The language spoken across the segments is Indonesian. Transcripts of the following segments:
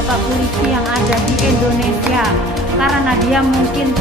bapak-bapak polisi yang ada di Indonesia, karena dia mungkin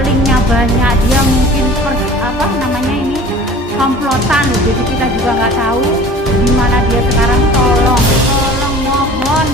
linknya banyak, dia mungkin komplotan, jadi kita juga nggak tahu di mana dia sekarang. Tolong mohon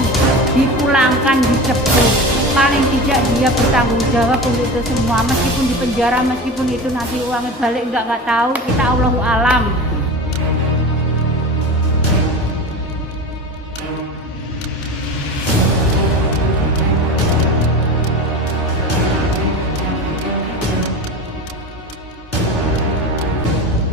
dipulangkan, dijemput. Paling tidak dia bertanggung jawab untuk itu semua, meskipun di penjara, meskipun itu nanti uangnya balik nggak tahu, kita Allahu alam.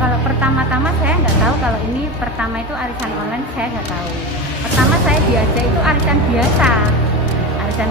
Kalau pertama-tama saya nggak tahu, kalau ini pertama itu arisan online saya nggak tahu. Pertama saya diajak itu arisan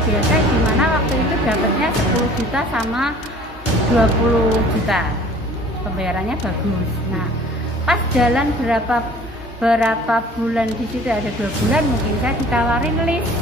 biasa di mana waktu itu dapatnya 10 juta sama 20 juta, pembayarannya bagus. Nah pas jalan berapa bulan, di situ ada 2 bulan mungkin, saya ditawarin list.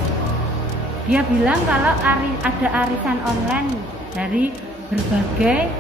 Dia bilang kalau ada arisan online dari berbagai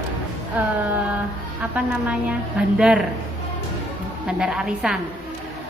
bandar arisan.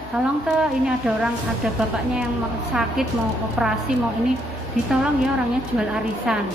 Tolong tuh, ini ada bapaknya yang sakit, mau operasi, mau ini, ditolong ya, orangnya jual arisan.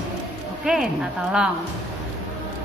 Oke, tak tolong.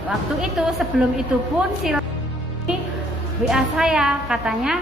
Waktu itu, sebelum itu pun si WA saya, katanya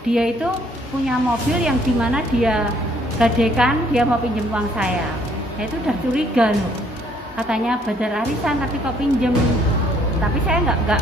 dia itu punya mobil yang dimana dia gadekan, dia mau pinjem uang saya. Saya itu udah curiga loh, katanya bandar arisan tapi kok pinjem. Tapi saya nggak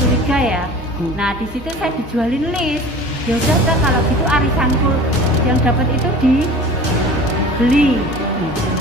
curiga ya. Nah di situ saya dijualin list. Ya udah kalau gitu arisanku yang dapat itu dibeli.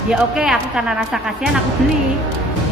Ya oke, aku karena rasa kasihan aku beli.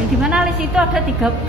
Yang dimana list itu ada 25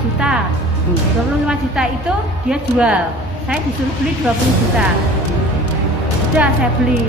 juta. 25 juta itu dia jual. Saya disuruh beli 20 juta. Udah saya beli.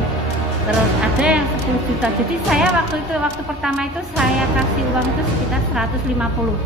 Terus ada yang 10 juta. Jadi saya waktu pertama itu saya kasih uang itu sekitar 150.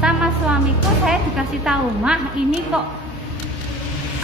Sama suamiku saya dikasih tahu, "Mah, ini kok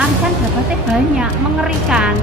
arisan dapatnya banyak, mengerikan."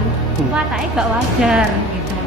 Wah, tak gak wajar gitu.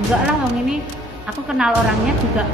Enggak lah, wong ini aku kenal orangnya juga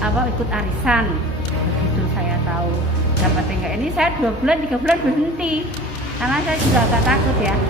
ikut arisan. Begitu saya tahu dapatnya enggak. Ini saya 2 bulan 3 bulan berhenti. Karena saya juga agak takut ya.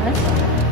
Terus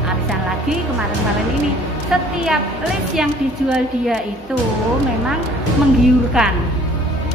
arisan lagi kemarin ini. Setiap list yang dijual dia itu memang menggiurkan.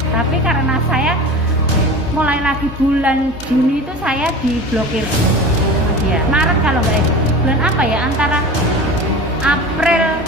Tapi karena saya mulai lagi bulan Juni itu saya diblokir sama dia. Maret kalau nggak, bulan apa ya, antara April,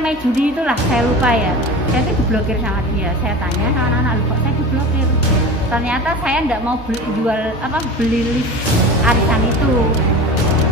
Mei, Juni itulah, saya lupa ya. Saya itu diblokir sama dia. Saya tanya sama anak-anak, lupa saya diblokir. Ternyata saya nggak mau beli list arisan itu.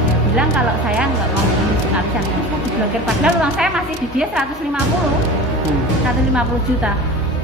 Dia bilang kalau saya nggak mau beli list arisan itu, saya diblokir. Padahal uang saya masih di dia 150 juta.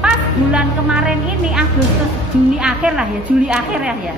Pas bulan kemarin ini Agustus, Juli akhir ya.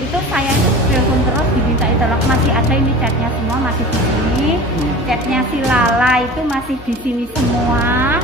Itu saya itu telepon terus diminta tolong, masih ada ini chatnya semua masih di sini. Chatnya si Lala itu masih di sini semua.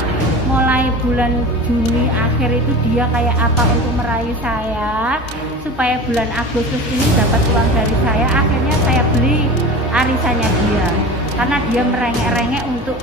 Mulai bulan Juni akhir itu dia kayak apa untuk merayu saya supaya bulan Agustus ini dapat uang dari saya. Akhirnya saya beli arisannya dia karena dia merengek-rengek untuk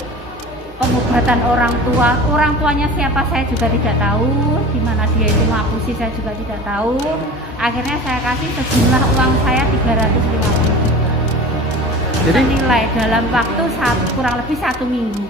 pengobatan orang tuanya siapa saya juga tidak tahu, di mana dia itu ngapusi saya juga tidak tahu. Akhirnya saya kasih sejumlah uang saya 350 juta. Jadi nilai dalam waktu kurang lebih 1 minggu.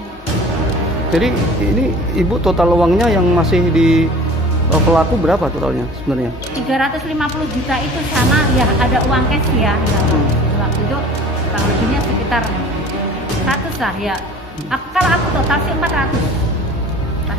Jadi ini ibu total uangnya yang masih di pelaku berapa totalnya sebenarnya? 350 juta itu sama ya, ada uang cash ya. Waktu itu kurang lebihnya sekitar 100 lah ya. Kalau aku total sih 400 juta.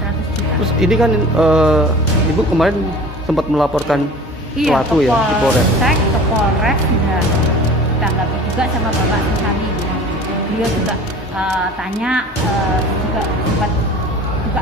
Terus ini kan ibu kemarin sempat melaporkan pelaku ya di Polres. Saya ke Polres sudah ditanggapi juga sama Bapak Susani. Beliau juga tanya, juga sempat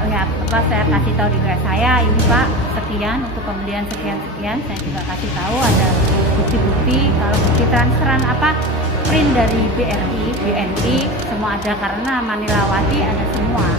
lihat saya kasih tahu di WA saya, ini Pak sekian untuk pembelian sekian. Saya juga kasih tahu ada bukti-bukti, kalau bukti transferan print dari BNI semua ada, karena Manilawati ada semua,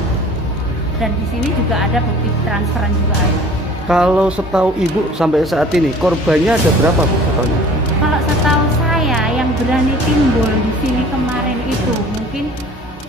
dan di sini juga ada bukti transferan juga ada. Kalau setahu ibu sampai saat ini korbannya ada berapa Bu totalnya? Kalau setahu saya yang berani timbul di sini kemarin itu mungkin,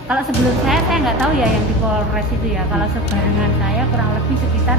kalau sebelum saya nggak tahu ya yang di Polres itu ya. Kalau sebarengan saya kurang lebih sekitar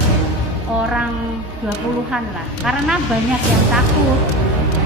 orang 20-an lah, karena banyak yang takut.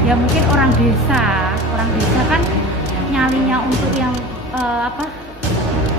Ya mungkin orang desa kan nyalinya untuk yang apa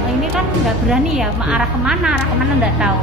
ini kan nggak berani ya, arah kemana nggak tahu.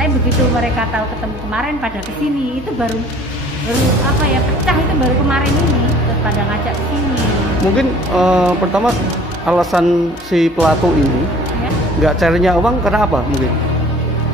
Tapi begitu mereka tahu ketemu kemarin pada kesini, itu baru apa ya, pecah itu baru kemarin ini, terus pada ngajak kesini. Mungkin pertama alasan si pelaku ini Ya. nggak carinya uang karena apa mungkin?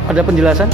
Ada penjelasan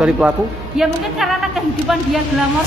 dari pelaku? Ya mungkin karena kehidupan dia glamor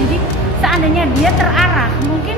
jadi seandainya dia terarah mungkin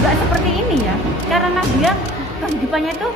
nggak seperti ini ya, karena dia kehidupannya itu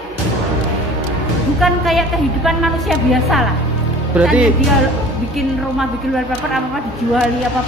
bukan kayak kehidupan manusia biasa lah. Berarti Seandainya dia bikin rumah, bikin wallpaper, apa dijuali, apa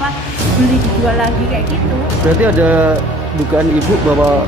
beli dijual lagi kayak gitu. berarti ada dugaan ibu bahwa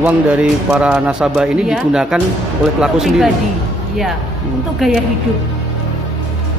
uang dari para nasabah ini Iya. digunakan oleh pelaku Untuk sendiri. pribadi, ya, untuk gaya hidup.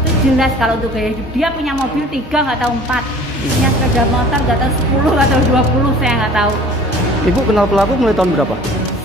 Itu jelas kalau untuk gaya hidup. Dia punya mobil 3 nggak tahu 4, punya sepeda motor nggak tahu 10 nggak tahu 20, saya nggak tahu. Ibu kenal pelaku mulai tahun berapa?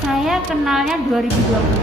Saya kenalnya 2020.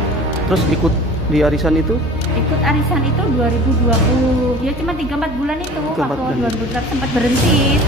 Terus ikut di arisan itu? Ikut arisan itu 2020. Ya cuma 3-4 bulan itu. 3-4 Waktu bulan. 2020 sempat berhenti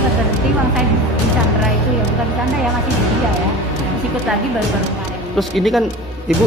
uang saya di Chandra itu ya, bukan di Chandra ya, masih di dia ya. Terus ikut lagi baru-baru kemarin. Terus ini kan ibu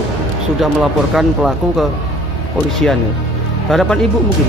sudah melaporkan pelaku ke polisian ya. Harapan ibu mungkin?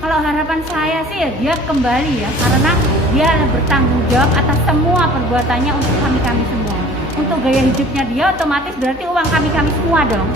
Kalau harapan saya sih ya dia kembali ya, karena dia bertanggung jawab atas semua perbuatannya untuk kami semua. Untuk gaya hidupnya dia otomatis berarti uang kami semua dong.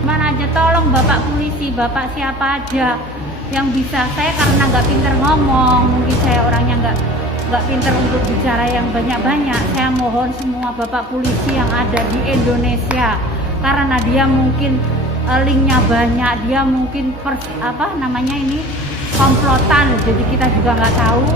Mana aja tolong Bapak polisi, Bapak siapa aja yang bisa. Saya karena nggak pinter ngomong, mungkin saya orangnya nggak pinter untuk bicara yang banyak-banyak. Saya mohon semua Bapak polisi yang ada di Indonesia, karena dia mungkin linknya banyak, dia mungkin komplotan, jadi kita juga nggak tahu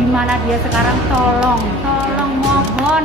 di mana dia sekarang. Tolong mohon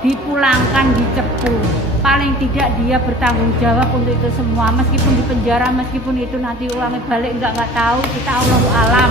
dipulangkan, dicepu. Paling tidak dia bertanggung jawab untuk itu semua, meskipun di penjara, meskipun itu nanti uangnya balik nggak tahu, kita Allahu alam.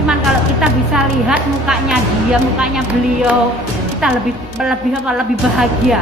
Cuman kalau kita bisa lihat mukanya dia, mukanya beliau, kita lebih bahagia.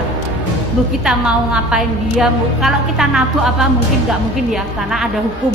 Bu, kita mau ngapain dia, kalau kita nabuk apa mungkin nggak mungkin ya, karena ada hukum.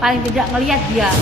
Paling tidak ngelihat dia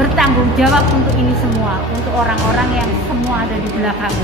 bertanggung jawab untuk ini semua, untuk orang-orang yang semua ada di belakang.